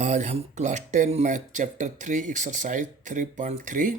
आज हम class 10 math chapter 3 exercise 3.3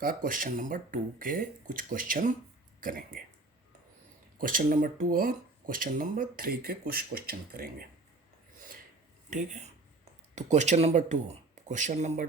का क्वेश्चन नंबर 2 के कुछ क्वेश्चन करेंगे। क्वेश्चन नंबर 2 और क्वेश्चन नंबर 3 के कुछ क्वेश्चन करेंगे। ठीक है, तो क्वेश्चन नंबर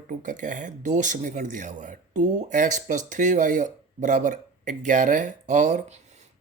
टू का क्या है? दो समीकरण दिया हुआ है, 2x + 3y बराबर 11 और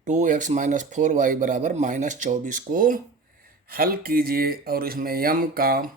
2x - 4y बराबर -24 को हल कीजिए और इसमें यम का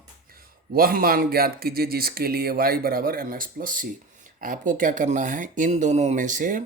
वह मान ज्ञात कीजिए जिसके लिए y बराबर mx + c। आपको क्या करना है, इन दोनों में से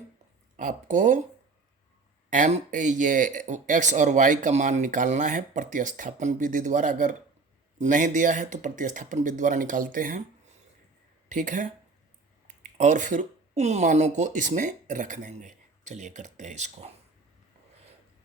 आपको ये x और y का मान निकालना है प्रतिस्थापन विधि द्वारा। अगर नहीं दिया है तो प्रतिस्थापन विधि द्वारा निकालते हैं। ठीक है, और फिर उन मानों को इसमें रख देंगे। चलिए करते हैं इसको।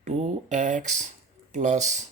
2x +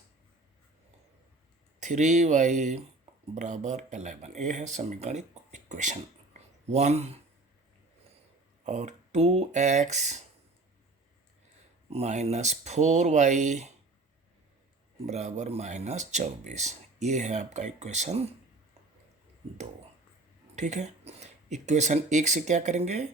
3y बराबर 11, ये है समीकरण इक्वेशन 1। और 2x - 4y बराबर -24, ये है आपका इक्वेशन 2। ठीक है, इक्वेशन 1 से क्या करेंगे,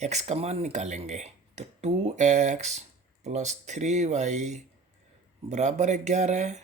x का मान निकालेंगे। तो 2x + 3y बराबर 11,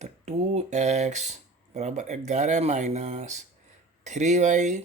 तो 2x बराबर 11 - 3y,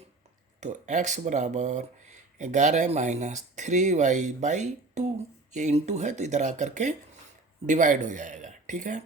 तो x बराबर 11 - 3y/2। ये इंटू है तो इधर आकर के डिवाइड हो जाएगा। ठीक है,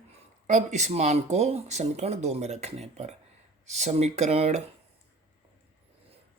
अब इस मान को समीकरण 2 में रखने पर समीकरण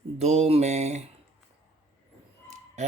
2 में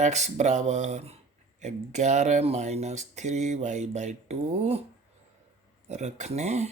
x बराबर 11 - 3y/2 रखने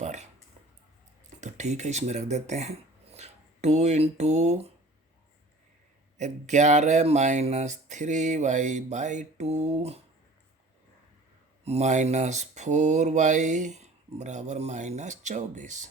पर, तो ठीक है, इसमें रख देते हैं। 2 × 11 - 3y/2 -4y बराबर -24।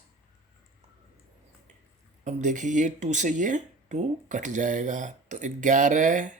अब देखिए, ये 2 से ये 2 कट जाएगा, तो 11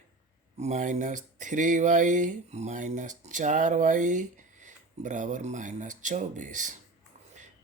- 3y -4y बराबर -24।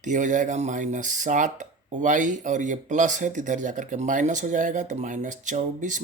तो ये हो जाएगा -7y, और ये प्लस है तो इधर जाकर के माइनस हो जाएगा, तो -24 -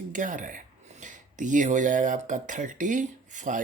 11, तो ये हो जाएगा आपका 35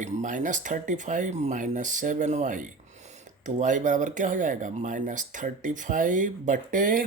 -35 - 7y। तो y बराबर क्या हो जाएगा, -35 बटे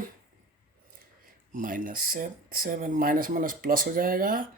-7, माइनस माइनस प्लस हो जाएगा,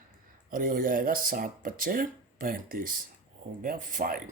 और ये हो जाएगा 7 × 5 = 35, हो गया 5।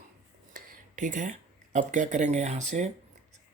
ठीक है, अब क्या करेंगे, यहाँ से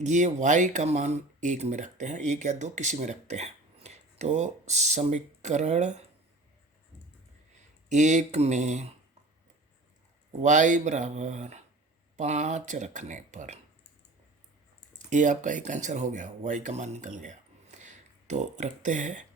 ये y का मान 1 में रखते हैं, 1 या 2 किसी में रखते हैं। तो समीकरण 1 में y बराबर 5 रखने पर, ये आपका एक आंसर हो गया, y का मान निकल गया। तो रखते हैं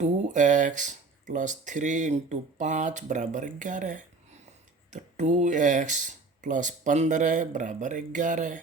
2x + 3 × 5 बराबर 11, तो 2x + 15 बराबर 11,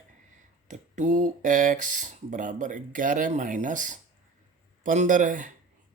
तो 2x बराबर 11 - 15,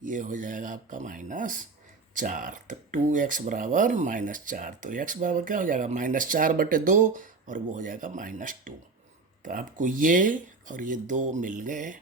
ये हो जाएगा आपका -4। तो 2x बराबर -4, तो x बराबर क्या हो जाएगा, -4/2, और वो हो जाएगा -2। तो आपको ये और ये 2 मिल गए।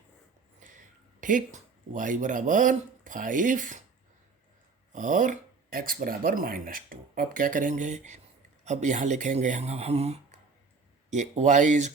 ठीक, y बराबर 5 और x बराबर -2। अब क्या करेंगे, अब यहाँ लिखेंगे हम ये y =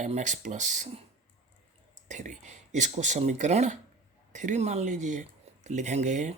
mx + 3, इसको समीकरण 3 मान लीजिए। तो लिखेंगे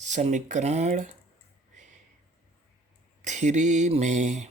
समीकरण 3 में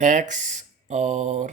x और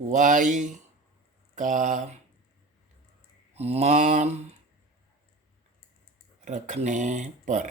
y का मान रखने पर,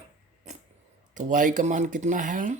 तो y का मान कितना है,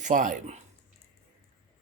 5,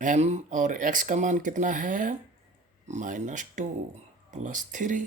m और x का मान कितना है, -2 + 3,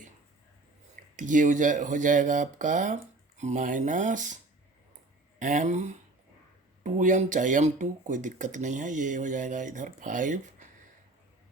तो ये हो जाएगा आपका -m2m, चाहे m2, कोई दिक्कत नहीं है। ये हो जाएगा इधर 5,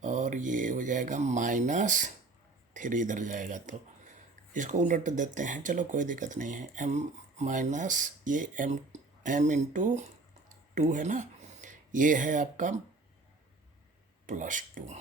और ये हो जाएगा -3 इधर जाएगा, तो इसको उलट देते हैं। चलो कोई दिक्कत नहीं है, ये m × 2 है ना, ये है आपका +2।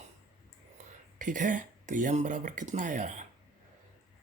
ठीक है, तो m बराबर कितना आया,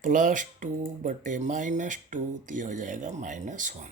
+2/-2, तो ये हो जाएगा -1।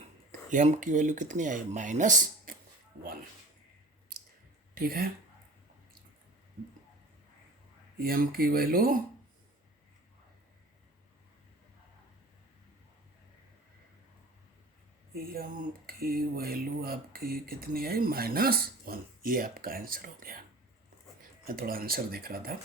m की वैल्यू कितनी आई, -1। ठीक है, m की वैल्यू आपकी कितनी आई, -1। ये आपका आंसर हो गया। मैं थोड़ा आंसर देख रहा था।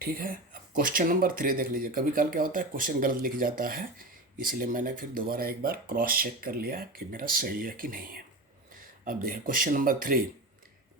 ठीक है, अब क्वेश्चन नंबर 3 देख लीजिए। कभी कल क्या होता है, क्वेश्चन गलत लिख जाता है, इसलिए मैंने फिर दोबारा एक बार क्रॉस चेक कर लिया कि मेरा सही है कि नहीं है। अब देखिए क्वेश्चन नंबर 3,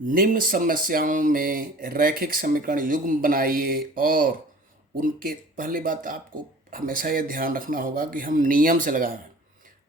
निम्न समस्याओं में रैखिक समीकरण युग्म बनाइए और उनके, पहली बात आपको हमेशा ये ध्यान रखना होगा कि हम नियम से लगाएं।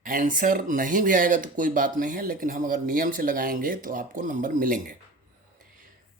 आंसर नहीं भी आएगा तो कोई बात नहीं है, लेकिन हम अगर नियम से लगाएंगे तो आपको नंबर मिलेंगे।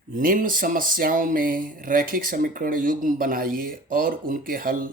निम्न समस्याओं में रैखिक समीकरण युग्म बनाइए और उनके हल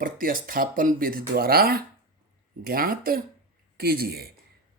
प्रतिस्थापन विधि द्वारा ज्ञात कीजिए।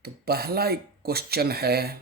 तो पहला क्वेश्चन है,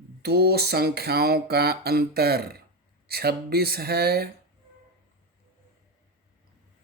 दो संख्याओं का अंतर 26 है।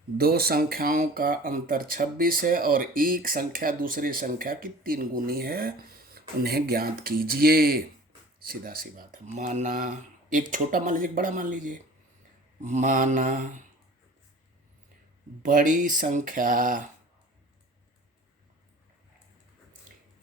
दो संख्याओं का अंतर 26 है और एक संख्या दूसरी संख्या की 3 गुनी है, उन्हें ज्ञात कीजिए। सीधा सी बात है। माना, एक छोटा मान लीजिए, एक बड़ा मान लीजिए। माना बड़ी संख्या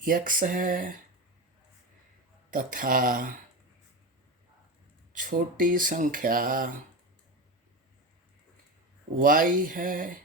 x है तथा छोटी संख्या y है।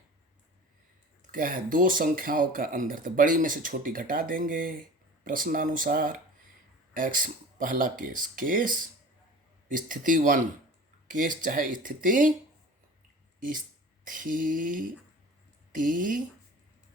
क्या है, दो संख्याओं का अंतर, तो बड़ी में से छोटी घटा देंगे प्रश्नानुसार। x पहला केस स्थिति 1, केस चाहे स्थिति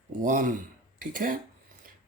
1। ठीक है,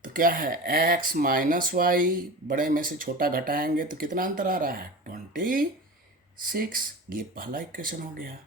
तो क्या है, x माइनस वाई, बड़े में से छोटा घटाएंगे तो कितना अंतर आ रहा है, 26। ये पहला इक्वेशन हो गया।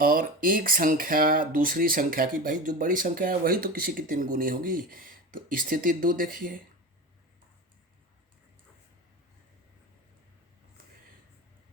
और एक संख्या दूसरी संख्या की, भाई जो बड़ी संख्या है वही तो किसी की 3 गुनी होगी। तो स्थिति 2 देखिए,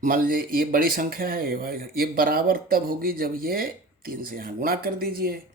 मान लीजिए ये बड़ी संख्या है, ये बराबर तब होगी जब ये 3 से यहाँ गुणा कर दीजिए।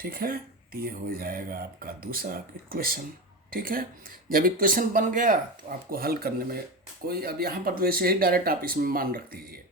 ठीक है, तो ये हो जाएगा आपका दूसरा इक्वेशन। ठीक है, जब इक्वेशन बन गया तो आपको हल करने में कोई, अब यहाँ पर तो वैसे ही डायरेक्ट आप इसमें मान रख दीजिए।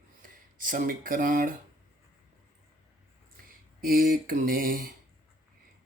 समीकरण 1 में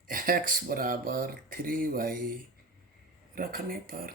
x बराबर 3y रखने पर,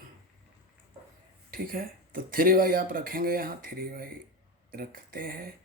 ठीक है, तो 3y आप रखेंगे यहाँ, 3y रखते हैं,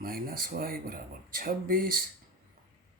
-y बराबर 26,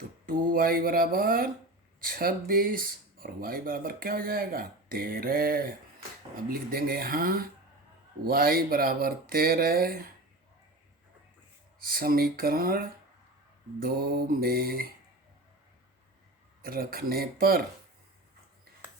तो 2y बराबर 26 और y बराबर क्या हो जाएगा, 13। अब लिख देंगे यहाँ y बराबर 13 समीकरण 2 में रखने पर।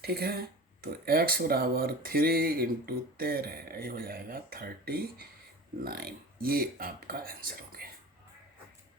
ठीक है, तो x बराबर 3 × 13, ये हो जाएगा 39। ये आपका आंसर हो गया।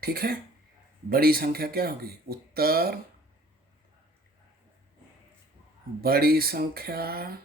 ठीक है, बड़ी संख्या क्या होगी, उत्तर बड़ी संख्या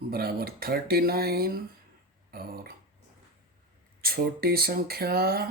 बराबर 39 और छोटी संख्या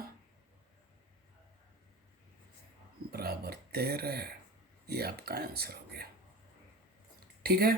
बराबर 13। ये आपका आंसर हो गया। ठीक है,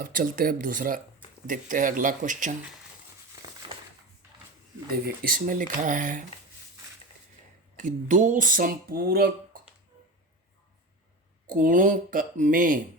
अब चलते हैं, अब दूसरा देखते हैं, अगला क्वेश्चन। देखिए इसमें लिखा है कि दो संपूरक कोणों में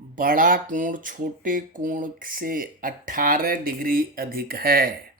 बड़ा कोण छोटे कोण से 18 डिग्री अधिक है।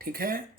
ठीक है,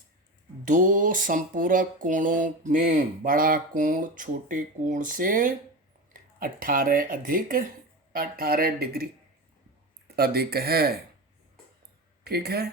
दो संपूरक कोणों में बड़ा कोण छोटे कोण से 18 डिग्री अधिक है। ठीक है,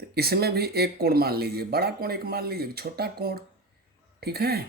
तो इसमें भी एक कोण मान लीजिए, बड़ा कोण एक मान लीजिए, छोटा कोण। ठीक है,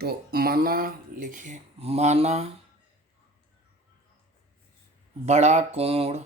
तो माना, लिखिए, माना बड़ा कोण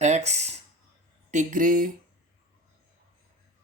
x डिग्री,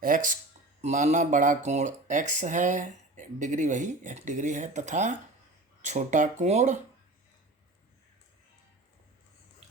x माना बड़ा कोण x है, डिग्री वही x डिग्री है, तथा छोटा कोण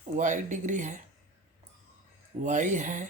y डिग्री है, y है।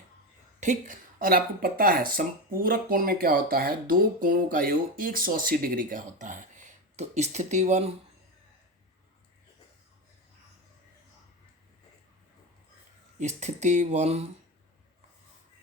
ठीक। और आपको पता है संपूरक कोण में क्या होता है, दो कोणों का योग 180 डिग्री का होता है। तो स्थिति वन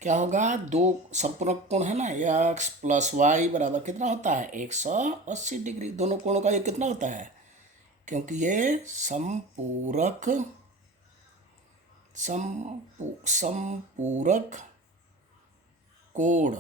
क्या होगा, दो संपूरक कोण है ना, x प्लस वाई बराबर कितना होता है 180 डिग्री। दोनों कोणों का योग कितना होता है, क्योंकि ये संपूरक कोण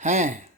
हैं,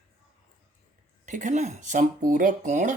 ठीक है ना, संपूरक कोण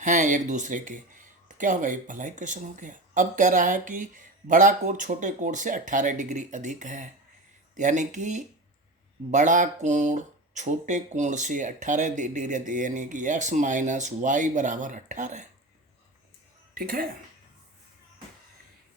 हैं एक दूसरे के। तो क्या होगा, ये पहला ही क्वेश्चन हो गया। अब कह रहा है कि बड़ा कोण छोटे कोण से 18 डिग्री अधिक है, यानी कि बड़ा कोण छोटे कोण से 18 डिग्री, यानी कि x माइनस वाई बराबर 18। ठीक है,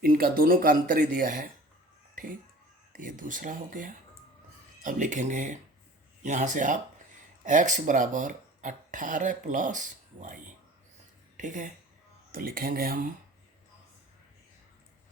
इनका दोनों का अंतर ही दिया है। ठीक, तो ये दूसरा हो गया। अब लिखेंगे यहाँ से आप x बराबर 18 प्लस वाई। ठीक है, तो लिखेंगे हम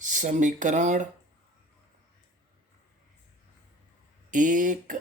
समीकरण 1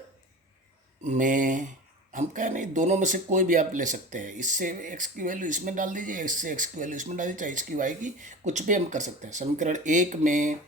में, हम कह नहीं, दोनों में से कोई भी आप ले सकते हैं। इससे x की वैल्यू इसमें डाल दीजिए, इससे x की वैल्यू इसमें डाल दीजिए, चाहे इसकी y की, कुछ भी हम कर सकते हैं। समीकरण 1 में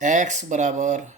x बराबर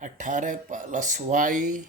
18 प्लस वाई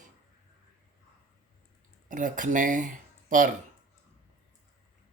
रखने पर,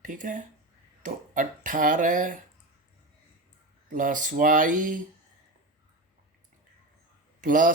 ठीक है, तो 18 प्लस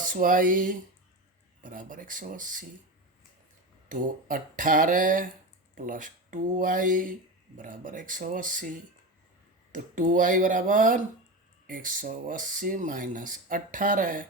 वाई बराबर 180। तो 18 प्लस 2y बराबर 180। तो 2y बराबर 180 माइनस 18,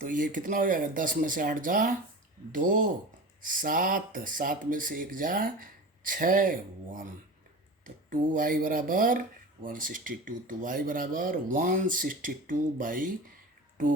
तो ये कितना हो जाएगा, 10 में से 8 जा 2, 7 में से 1 जा 6, 1। तो 2y बराबर 162। तो y बराबर 162/2। तो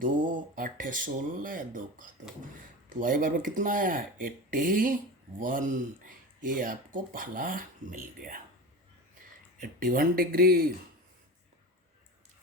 2 8 16, 2 का 2। तो y बराबर कितना आया, 81। ये आपको पहला मिल गया, 81 डिग्री।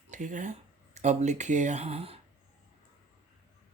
ठीक है, अब लिखिए यहाँ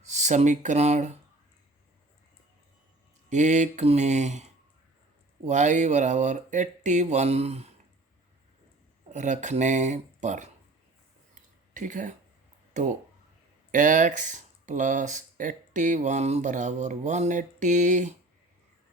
समीकरण 1 में y बराबर 81 रखने पर, ठीक है, तो x प्लस 81 बराबर 180।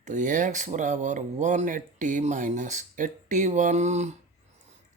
तो x बराबर 180 माइनस 81,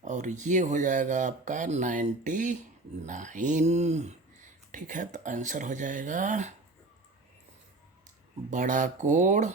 और ये हो जाएगा आपका 99। ठीक है, तो आंसर हो जाएगा बड़ा कोण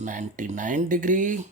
99 डिग्री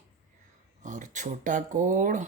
और छोटा कोण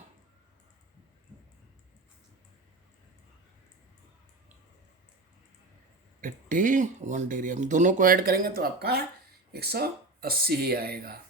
81 डिग्री। हम दोनों को ऐड करेंगे तो आपका 180 ही आएगा।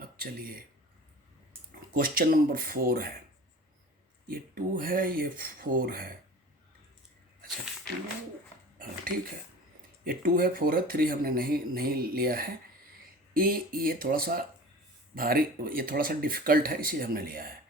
अब चलिए क्वेश्चन नंबर 4 है, ये 2 है, ये 4 है। अच्छा 2, ठीक है, ये 2 है, 4 है, 3 हमने नहीं लिया है। ये थोड़ा सा भारी, ये थोड़ा सा डिफिकल्ट है, इसीलिए हमने लिया है।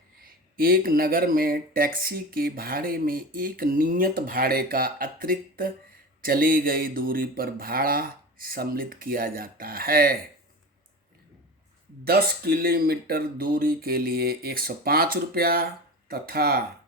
एक नगर में टैक्सी के भाड़े में एक नियत भाड़े का अतिरिक्त चली गई दूरी पर भाड़ा सम्मिलित किया जाता है। 10 किलोमीटर दूरी के लिए 105 रुपया तथा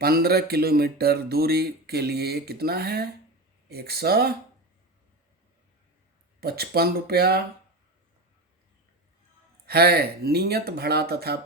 15 किलोमीटर दूरी के लिए कितना है, 155 रुपया है। नियत भाड़ा तथा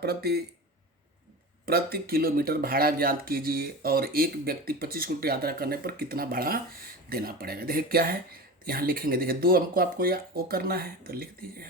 प्रति किलोमीटर भाड़ा ज्ञात कीजिए और एक व्यक्ति 25 किलोमीटर यात्रा करने पर कितना भाड़ा देना पड़ेगा। देखिए क्या है, तो यहाँ लिखेंगे, देखिए 2 हमको आपको या वो करना है, तो लिख दीजिए,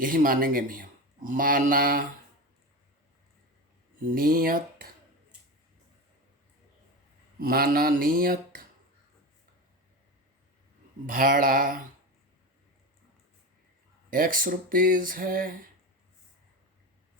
यही मानेंगे नियम। माना नियत भाड़ा x रुपीज़ है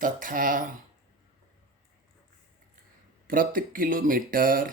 तथा प्रति किलोमीटर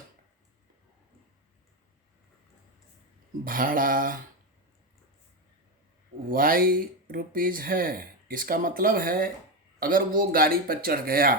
भाड़ा ₹y है। इसका मतलब है अगर वो गाड़ी पर चढ़ गया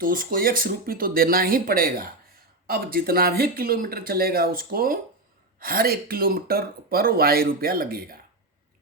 तो उसको ₹X तो देना ही पड़ेगा। अब जितना भी किलोमीटर चलेगा उसको हर 1 किलोमीटर पर ₹y लगेगा।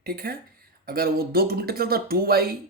ठीक है। अगर वो 2 किलोमीटर चलता तो 2y,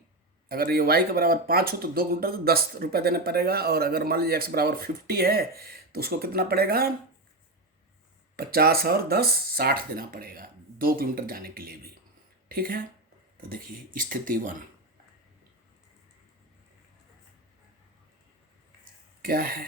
अगर ये y के बराबर 5 हो तो 2 किलोमीटर तो ₹10 देना पड़ेगा। और अगर मान लीजिए x बराबर 50 है तो उसको कितना पड़ेगा, 50 और 10 60 देना पड़ेगा 2 किलोमीटर जाने के लिए भी। ठीक है। तो देखिए स्थिति 1 क्या है,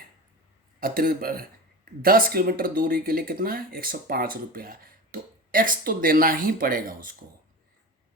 अतिरिक्त 10 किलोमीटर दूरी के लिए कितना है, ₹105। तो x तो देना ही पड़ेगा उसको।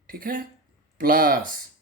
ठीक है। प्लस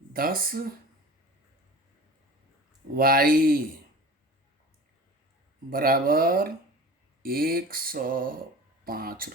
10y बराबर ₹105।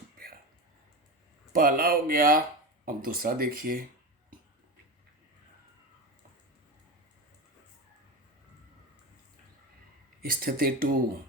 पहला हो गया। अब दूसरा देखिए, स्थिति 2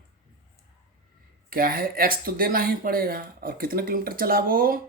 क्या है, x तो देना ही पड़ेगा और कितने किलोमीटर चला वो,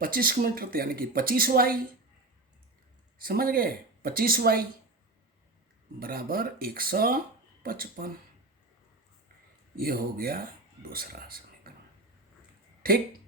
25 किलोमीटर, तो यानी कि 25y। समझ गए, 25y बराबर 155। ये हो गया दूसरा समीकरण। ठीक।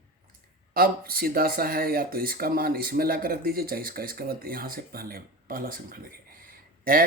अब सीधा सा है, या तो इसका मान इसमें लाकर रख दीजिए, चाहे इसका बाद यहाँ से पहले पहला समीकरण देखिए,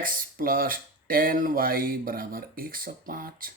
x प्लस 10y बराबर 105।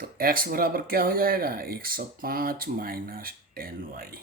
तो x बराबर क्या हो जाएगा, 105 माइनस 10y।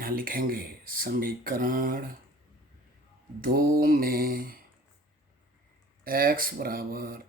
यहाँ लिखेंगे समीकरण 2 में x बराबर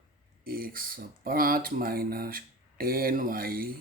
105 माइनस 10y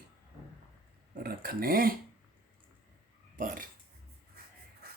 रखने पर।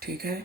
ठीक है।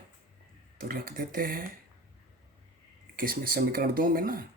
तो रख देते हैं किसमें, समीकरण 2 में ना।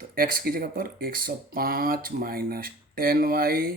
तो x की जगह पर 105 माइनस 10y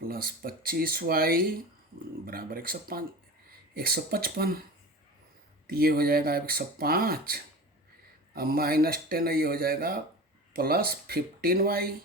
प्लस 25y बराबर 155। तो ये हो जाएगा 105, अब माइनस 10 ये हो जाएगा प्लस 15y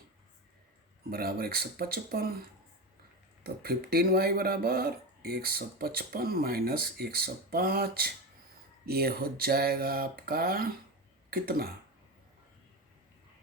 बराबर 155। तो 15y बराबर 155 माइनस 105, ये हो जाएगा आपका कितना,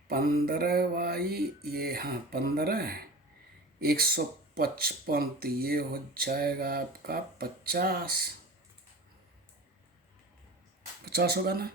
15y, ये हाँ 15, 155, तो ये हो जाएगा आपका 50 होगा ना।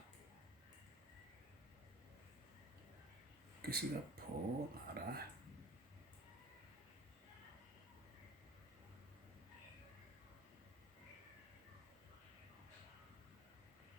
किसी का फोन आ रहा है।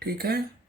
ठीक है।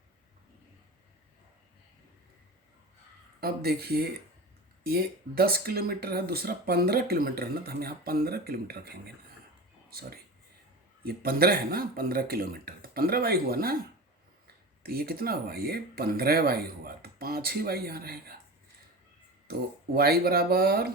अब देखिए ये 10 किलोमीटर है, दूसरा 15 किलोमीटर है ना, तो हम यहाँ 15 किलोमीटर रखेंगे ना। सॉरी, ये 15 है ना, 15 किलोमीटर, तो 15y हुआ ना। तो ये कितना हुआ, ये 15y हुआ, तो 5 ही y यहाँ रहेगा। तो y बराबर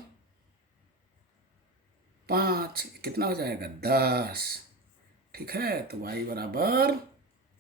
5, कितना हो जाएगा, 10। ठीक है। तो y बराबर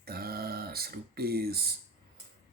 ₹10।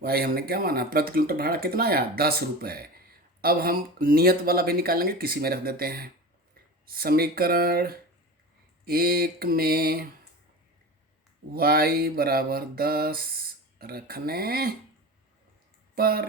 वाई हमने क्या माना, प्रति किलोमीटर भाड़ा कितना आया, ₹10। अब हम नियत वाला भी निकालेंगे, किसी में रख देते हैं। समीकरण 1 में y बराबर 10 रखने पर,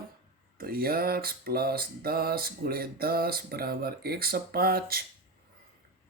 तो x प्लस 10 गुणे 10 बराबर 105।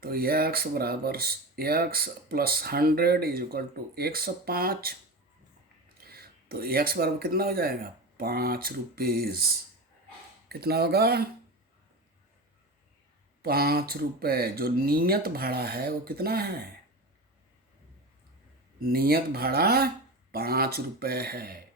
तो x बराबर x plus 100 is equal to 105। तो x बराबर कितना हो जाएगा, ₹5। कितना होगा, ₹5। जो नियत भाड़ा है वो कितना है, नियत भाड़ा ₹5 है।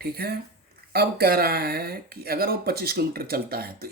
ठीक है। अब कह रहा है कि अगर वो 25 किलोमीटर चलता है तो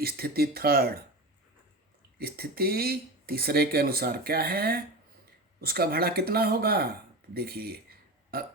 स्थिति तीसरे के अनुसार क्या है, उसका भाड़ा कितना होगा। देखिए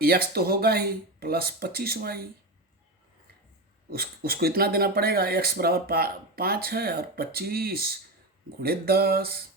x तो होगा ही प्लस 25y, उसको इतना देना पड़ेगा, x बराबर 5 है और 25 गुणे 10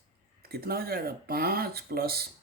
कितना हो जाएगा, 5 प्लस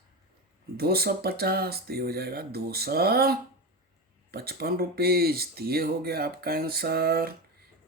250, तो ये हो जाएगा ₹255। तो ये हो गया आपका आंसर,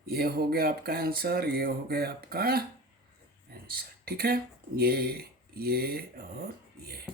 ये हो गया आपका आंसर, ये हो गया आपका आंसर। ठीक है। ये ये और ये।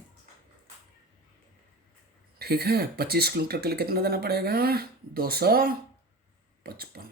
ठीक है, 25 किलोमीटर के लिए कितना देना पड़ेगा? 255।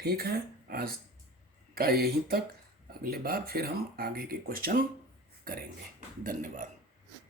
ठीक है, आज का यहीं तक। अगले बार फिर हम आगे के क्वेश्चन करेंगे। धन्यवाद।